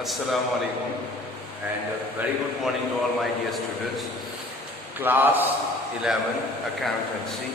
Assalamu alaikum and very good morning to all my dear students. Class 11 Accountancy.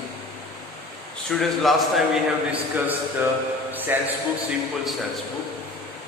Students, last time we have discussed the sales book, simple sales book.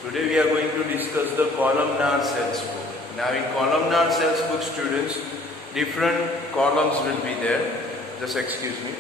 Today we are going to discuss the columnar sales book. Now in columnar sales book, students, different columns will be there. Just excuse me.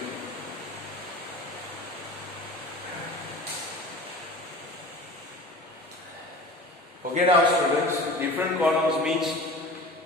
Okay, now students, different columns means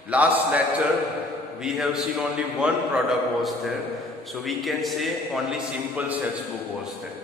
last lecture we have seen only one product was there, so we can say only simple sales book was there.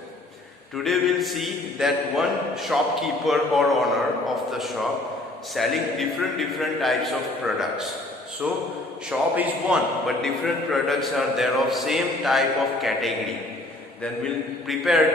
Today we will see that one shopkeeper or owner of the shop selling different types of products. So shop is one, but different products are there of same type of category. Then we'll prepare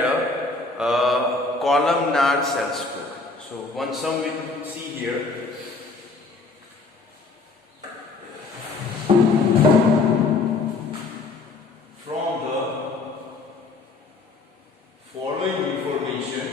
the columnar sales book. So one sum we will see here. From the following information,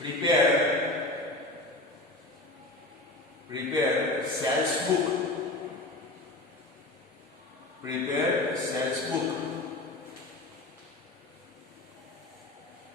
prepare sales book. Prepare sales book.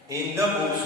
In the books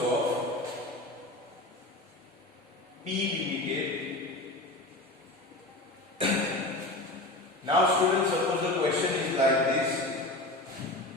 of P Limited. Now students, suppose the question is like this: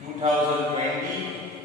2020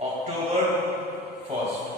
October 1st.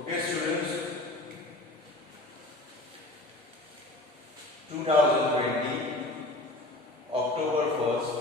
Okay students, 2020 October 1st,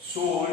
sold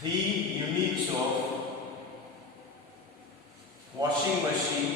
3 units of washing machine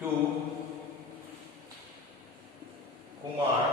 to Kumar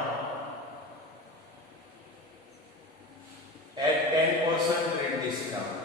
at 10% rate discount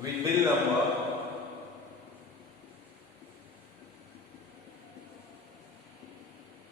with bill number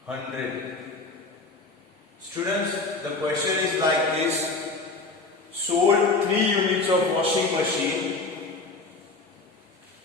100. Students, the question is like this: sold 3 units of washing machine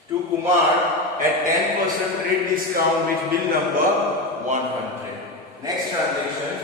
to Kumar at 10% rate discount with bill number 100. Next transaction,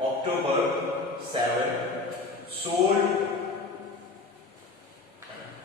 October 7, sold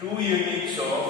2 units of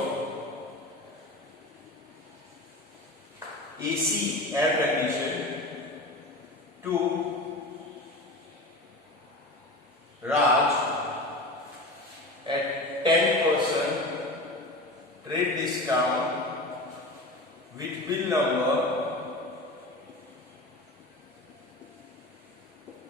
AC air condition to Raj at 10% trade discount with bill number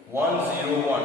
101.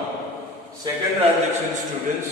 Second transaction, students,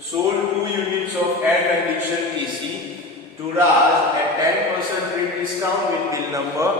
sold 2 units of air conditioned AC to Raj at 10% trade discount with bill number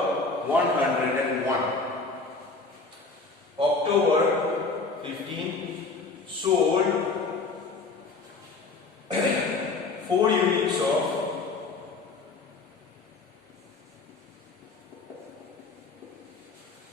101. October 15, sold 4 units of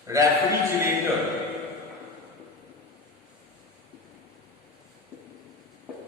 refrigerator.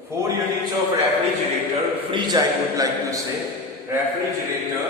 4 units of refrigerator, fridge I would like to say, refrigerator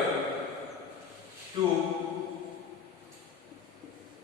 to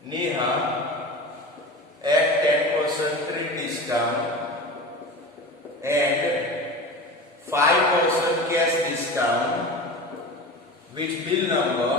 Neha at 10% trade discount and 5% cash discount with bill number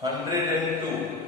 102.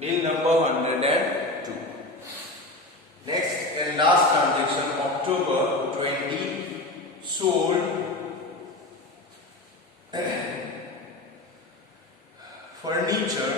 Bill number 102. Next and last transaction, October sold furniture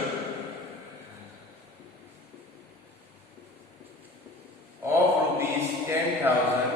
of rupees 10,000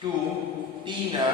to Tina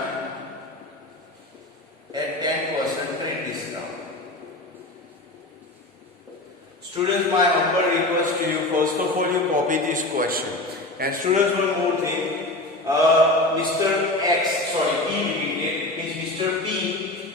at 10% trade discount. Students, my humble request to you, first of all, you copy this question. And students, one more thing, Mr. X, sorry, P repeated, is Mr. P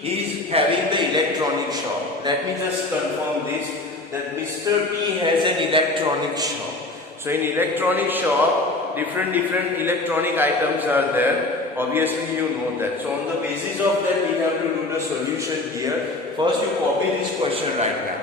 is having the electronic shop. Let me just confirm this, that Mr. P has an electronic shop. So in electronic shop, different electronic items are there. Obviously you know that. So on the basis of that, we have to do the solution here. First you copy this question right now.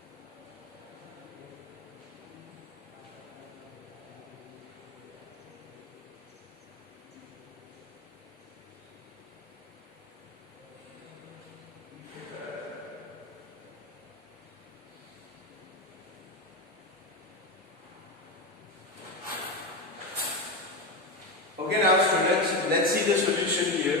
Okay, now students, let's see the solution here.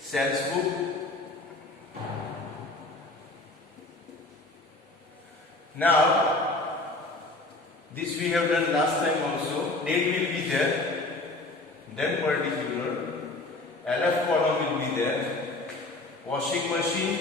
Sales book. Now, this we have done last time also. Date will be there, then particular. LF column will be there. Washing machine.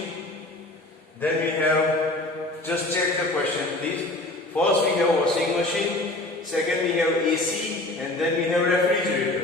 Then we have, just check the question please. First we have washing machine. Second we have AC, and then we have refrigerator.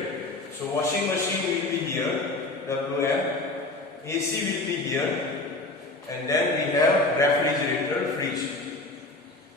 So washing machine will be here, WM. AC will be here, and then we have refrigerator, fridge.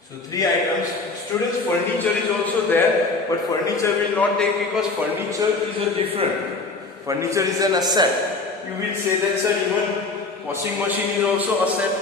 So three items. Students, furniture is also there, but furniture will not take because furniture is a different. Furniture is an asset. You will say that, sir, even washing machine is also asset.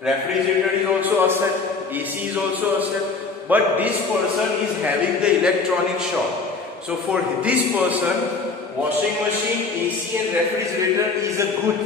Refrigerator is also asset. AC is also asset. But this person is having the electronic shop. So for this person, washing machine, AC and refrigerator is a good.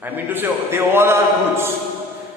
I mean to say, they all are goods.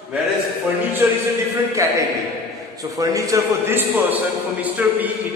Whereas furniture is a different category. So furniture for this person, for Mr. P, it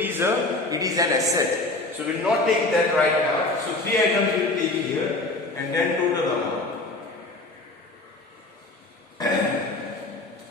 is an asset. So we will not take that right now. So three items we will take here and then total amount.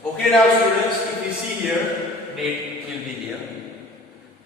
Okay, now students, if you see here, date will be here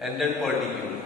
and then particular.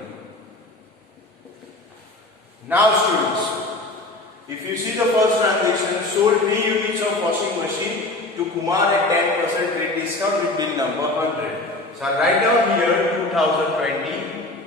Now students, if you see the first transaction, sold 3 units of washing machine to Kumar at 10% trade discount with bill number 100. So I'll write down here 2020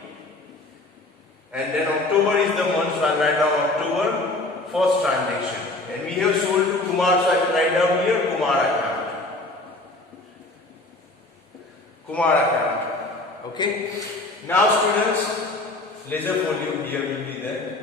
and then October is the month, so I'll write down October, first transaction. And we have sold to Kumar, so I'll write down here Kumar account. Kumar account. Okay. Now students, ledger volume here will be there.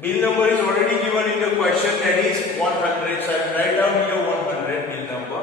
Bill number is already given in the question, that is 100. So I will write down here 100 bill number.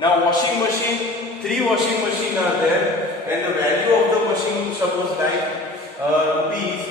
Now washing machine, 3 washing machine are there, and the value of the machine, suppose like rupees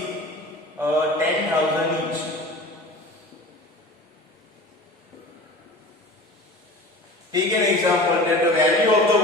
10,000 each. Take an example that the value of the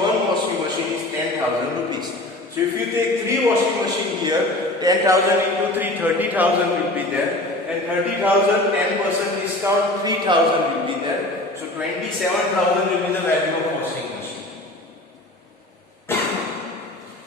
one washing machine is 10,000 rupees. So if you take 3 washing machine here, 10,000 into 3, 30,000 will be there, and 30,000, 10% discount, 3,000 will be there. So 27,000 will be the value of washing machine.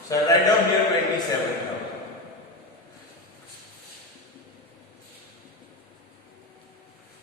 So I write down here 27,000.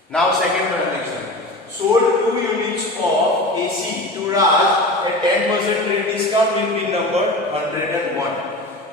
Now second transaction. Sold 2 units of AC to Raj at 10% rate discount will be number 101.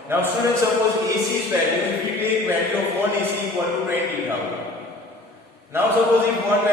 Now students, suppose AC's value, if we take value of 1 AC equal to 20,000. Now suppose if 1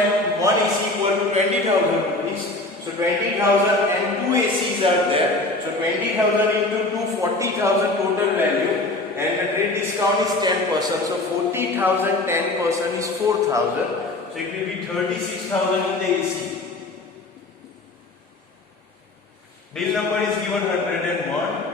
AC equal to 20,000 rupees, so 20,000 and 2 ACs are there. So 20,000 into 2, 40,000 total value, and the trade discount is 10%. So 40,000, 10% is 4,000. So it will be 36,000 in the AC. Bill number is given 101.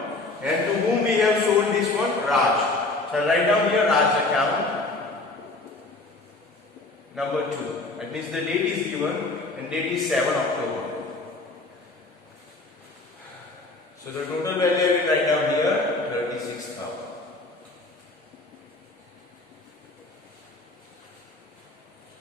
And to whom we have sold this one? Raj. So write down here Raj account. Number 2. That means the date is given and date is 7 October. So the total value I will write down here 36,000.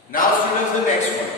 Now students, the next one.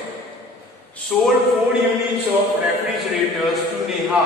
Sold 4 units of refrigerators to Neha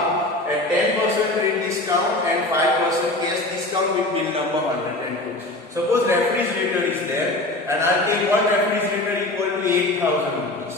at 10% rate discount and 5% cash discount with bill number 102. Suppose refrigerator is there and I'll take one refrigerator equal to 8,000 rupees.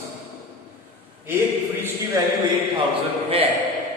8 fridge की value 8,000 है.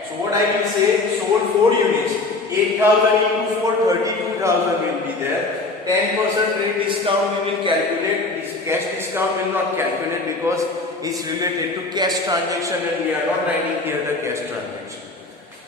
So what I will say, sold 4 units. 8,000 into 4, 32,000 will be there. 10% rate discount we will calculate. Cash discount will not calculate because it's related to cash transaction and we are not writing here the cash transaction.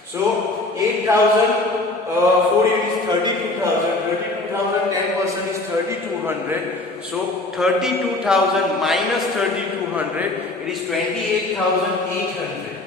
So 8,000, 4 units 32,000, 32,000, 10% is 3,200. So 32,000 minus 3,200, it is 28,800.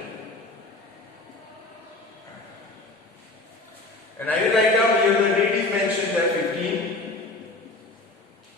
And I will write down here the date is mentioned there 15.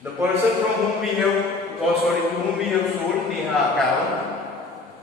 The person from whom we have, to whom we have sold Neha account,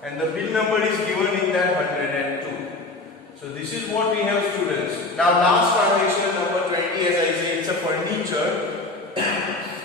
and the bill number is given in that 102. So this is what we have, students. Now last transaction number 20, as I say, it's a furniture,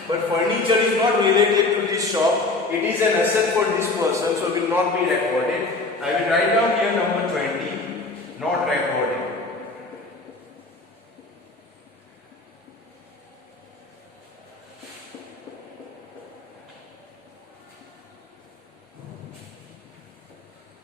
but furniture is not related to this shop. It is an asset for this person, so will not be recorded. I will write down here number 20, not recorded.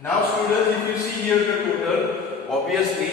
Now students, if you see here the total, obviously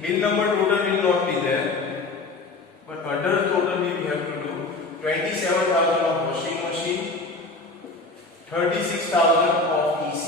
bill number total will not be there, but other total we have to do. 27,000 of washing machine, 36,000 of AC,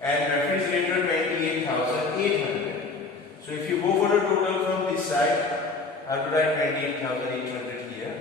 and refrigerator 28,800. So if you go for the total from this side, I have to write 28,800 here.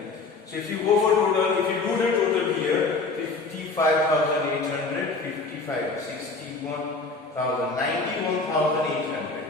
So if you go for total, if you do the total here, 55,800, 55, 61,000, 91,800.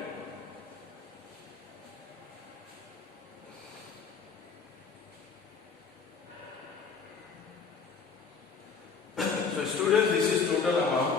So students, this is total amount.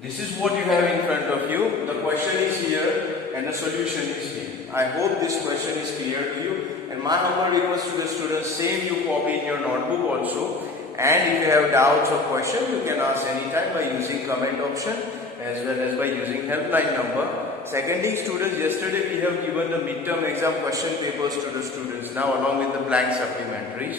This is what you have in front of you. The question is here and the solution is here. I hope this question is clear to you. And my humble request to the students, same you copy in your notebook also. And if you have doubts or questions, you can ask anytime by using comment option as well as by using helpline number. Secondly, students, yesterday we have given the midterm exam question papers to the students now along with the blank supplementaries.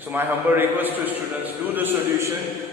So my humble request to students, do the solution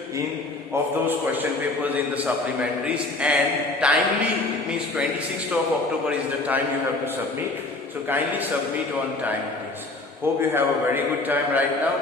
of those question papers in the supplementaries, and timely, it means 26th of October is the time you have to submit. So kindly submit on time, please. Hope you have a very good time right now.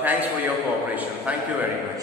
Thanks for your cooperation. Thank you very much.